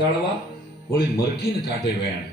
તાળવા વળી મરકીને કાઢે વેણ.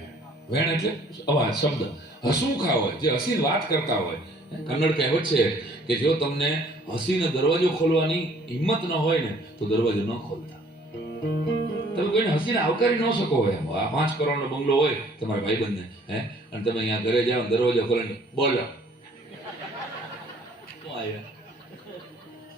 વેણ એટલે અવાજ, શબ્દ. હસમુખા હોય, જે હસીને વાત કરતા હોય. કન્નડ કહેવત છે કે જો તમને હસીને દરવાજો ખોલવાની હિંમત ન હોય ને તો દરવાજો ન ખોલતા. તમે કોઈને હસીને આવકારી ન શકો. હોય આ 5 કરોડનો બંગલો હોય તમારા ભાઈબંધને, અને તમે અહીંયા ઘરે જાઓ, દરવાજો ખોલીને બોલો,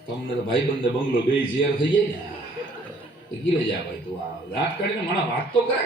તમને તો ભાઈબંધને બંગલો બે ઝેર થઈ જાય ને. ગીરે જા ભાઈ, તું આ રાત કાઢીને મને વાત તો કરે.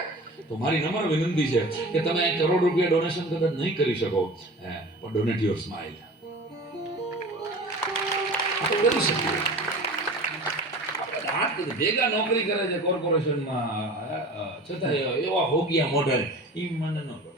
તો મારી નમ્ર વિનંતી છે કે તમે 1 કરોડ રૂપિયા ડોનેશન કદાચ નહીં કરી શકો, પણ ડોનેટ યોર સ્માઇલ કરી શકીએ. આપણે ભેગા નોકરી કરે છે કોર્પોરેશનમાં, છતાં એવા હોગિયા મોઢા ઈ મને ન ગમે.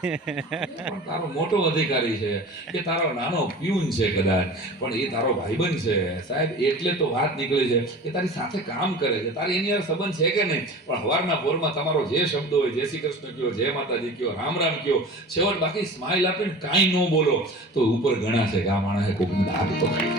પણ તારો મોટો અધિકારી છે કે તારો નાનો પ્યુન છે કદાચ, પણ એ તારો ભાઈબંધ છે સાહેબ, એટલે તો વાત નીકળી છે કે તારી સાથે કામ કરે છે, તારી એની યાર સંબંધ છે કે નહીં. પણ હવારના પોરમાં તમારો જે શબ્દ હોય, જય શ્રી કૃષ્ણ કયો, જય માતાજી કયો, રામ રામ કયો, છેવટ બાકી સ્માઇલ આપીને કાંઈ ન બોલો તો ઉપર ઘણા છે કે આ માણસે કોઈની દાગ તો ખાઈ.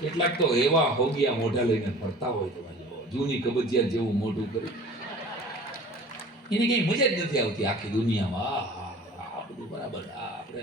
કેટલાક તો એવા હોગિયા મોઢા લઈને ફરતા હોય, તમે જૂની કબજિયાત જેવું મોઢું કરી, એની કઈ મજા જ નથી આવતી આખી દુનિયામાં. આ બધું બરાબર. આપણે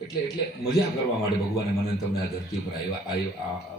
એટલે મજા કરવા માટે ભગવાને મને તમને આ ધરતી ઉપર આ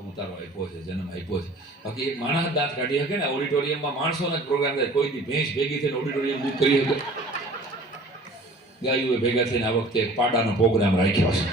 ઉતારો આપ્યો છે, જન્મ આપ્યો છે. બાકી એક માણસ દાંત કાઢી શકે ને ઓડિટોરિયમમાં, માણસોના જ પ્રોગ્રામ થાય, કોઈ દી ભેંસ ભેગી થઈને ઓડિટોરિયમ બુક કરી શકે? ગાયોએ ભેગા થઈને આ વખતે એક પાડાનો પ્રોગ્રામ રાખ્યો છે.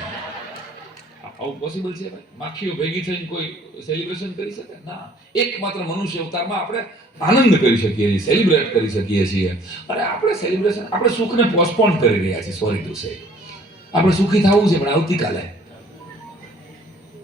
આવું પોસિબલ છે ભાઈ? માખીઓ ભેગી થઈને કોઈ સેલિબ્રેશન કરી શકે? ના. એકમાત્ર મનુષ્ય અવતારમાં આપણે આનંદ કરી શકીએ છીએ, સેલિબ્રેટ કરી શકીએ છીએ. અને આપણે સેલિબ્રેશન, આપણે સુખને પોસ્ટપોન કરી રહ્યા છીએ. સોરી ટુ સે, આપણે સુખી થવું છે પણ આવતીકાલે.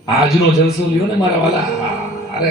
આજનો જલસો લ્યો ને મારા વાલા. અરે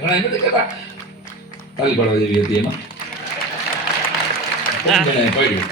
ઘણા એમ નથી કહેતા તાલી પાડવા જેવી હતી, એમાં પડ્યું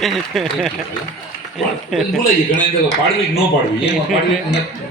બોલાઈ ઘણા તો પાડવી ન પાડવી, એમાં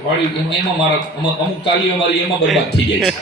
પાડવી એમાં મારા અમુક તાલીઓ મારી એમાં બરબાદ થઈ જાય છે.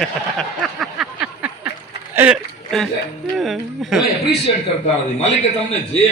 તમે એપ્રિશિએટ કરતા નથી. માલિકે તમને જે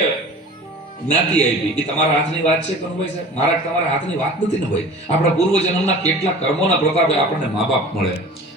જ્ઞાતિ આપી એ તમારા હાથની વાત છે કનુભાઈ સાહેબ? મારા તમારા હાથની વાત નથી ને ભાઈ. આપણા પૂર્વજન્મના કેટલા કર્મોના પ્રતાપે આપણને મા બાપ મળે,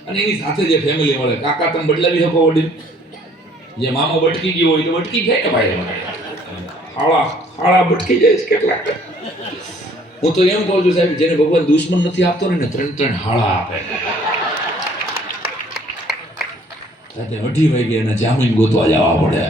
અને એની સાથે જે ફેમિલી મળે. કાકા તમે બદલાવી શકો વડીલ? જે મામો બટકી ગયો હોય તો બટકી જાય ને ભાઈ, હાળા બટકી જાય છે કેટલાક. હું તો એમ કહું છું સાહેબ, જેને ભગવાન દુશ્મન નથી આપતો ને 3 હાળા આપે. 8 વાગે એને જામીન ગોતવા જવા પડે.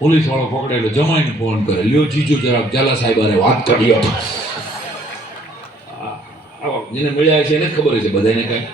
પોલીસ વાળો પકડેલો જમાઈને ફોન કરે, લ્યો જીજુ જરાક ઝાલા સાહેબ આને વાત કરી હતો. જેને મળ્યા છે એને ખબર છે બધાને કઈ.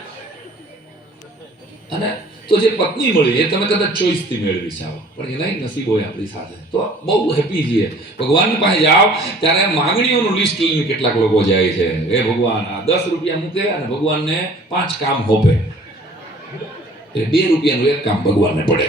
અને તો જે પત્ની મળી એ તમે કદાચ ચોઈસથી મેળવી છે, પણ એના નસીબ હોય આપણી સાથે તો બહુ હેપી છીએ. ભગવાનની પાસે જાઓ ત્યારે માંગણીઓનું લિસ્ટ લઈને કેટલાક લોકો જાય છે. એ ભગવાન આ 10 રૂપિયા મૂકે અને ભગવાનને 5 કામ હોપે, એટલે 2 રૂપિયાનું એક કામ ભગવાનને પડે.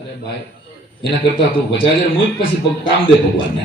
અરે ભાઈ, એના કરતા તું 50,000 મૂક પછી કામ દે ભગવાનને.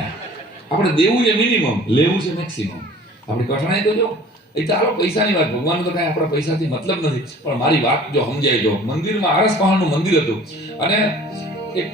આપણે દેવું છે મિનિમમ, લેવું છે મેક્સિમમ. આપણી કઠણાઈ તો જો એ તો હાલો પૈસાની વાત, ભગવાન તો કાંઈ આપણા પૈસાથી મતલબ નથી. પણ મારી વાત જો સમજાય, જો મંદિરમાં આરસ પહાણનું મંદિર હતું અને એક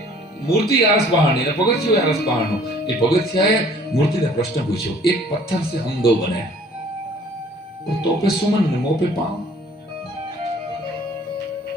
મૂર્તિ આરસ પહાણની અને પગથિયું આરસ પહાણનું. એ પગથિયાએ મૂર્તિને પ્રશ્ન પૂછ્યો, એક પથ્થર સે હમ દો બને, તો પે સુમન ને મોં પે પાવ.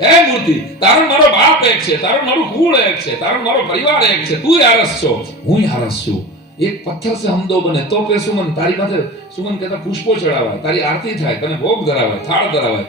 હે મૂર્તિ, તારો મારો બાપ એક છે, તારો મારું કુળ એક છે, તારો મારો પરિવાર એક છે, તું આરસ છો, હું આરસ છું. એક પથ્થર સે હમ દો બને તો પે સુમન. તારી પાસે સુમન કહેતા પુષ્પો ચડાવાય, તારી આરતી થાય, તને ભોગ ધરાવાય, થાળ ધરાવાય.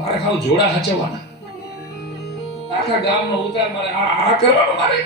મારે ખાવ જોડા હચવાના, આખા ગામનો ઉતાર મારે આ કરવાનો મારે.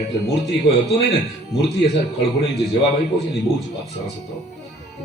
એટલે મૂર્તિ કોઈ હતું નહીં ને. મૂર્તિએ સાહેબ ખળભળીને જે જવાબ આપ્યો છે ને એ બહુ જવાબ સરસ હતો.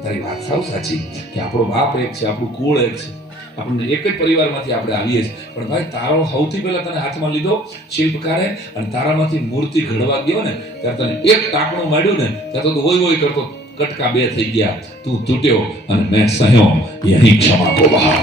તારી વાત સાવ સાચી કે આપણો બાપ એક છે, આપણું કુળ એક છે, આપણને એક જ પરિવારમાંથી આપણે આવીએ છીએ. પણ ભાઈ તારો સૌથી પહેલા તને હાથમાં લીધો શિલ્પકારે અને તારામાંથી મૂર્તિ ઘડવા ગયો ને ત્યારે તને એક ટાંકણું માર્યું ને ત્યારે તો હોય હોય કરતો કટકા 2 થઈ ગયા, તું તૂટ્યો અને મેં સહ્યો. યહી ક્ષમા કો બહાર.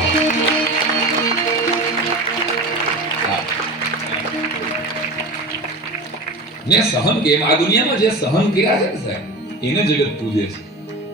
મેં સહન કે આ દુનિયામાં જે સહન કર્યા છે સાહેબ એને જગત પૂજે છે.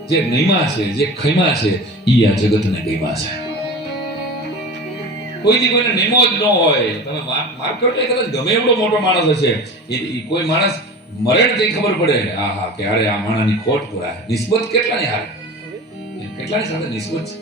જે નૈમા છે, જે ખૈમા છે, ઈ આ જગતને ગૈમા છે. કોઈ દી કોઈને નેમો જ ન હોય. તમે માર્કેટમાં કદાચ ગમે એવડો મોટો માણસ હશે, એ કોઈ માણસ મરે ને તે ખબર પડે, આહા કે અરે આ માણાની ખોટ પુરાય. નિસ્બત કેટલાની હારે, કેટલાની સાથે નિસ્બત છે.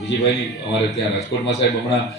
વિજયભાઈની અમારે ત્યાં રાજકોટમાં સાહેબ હમણાં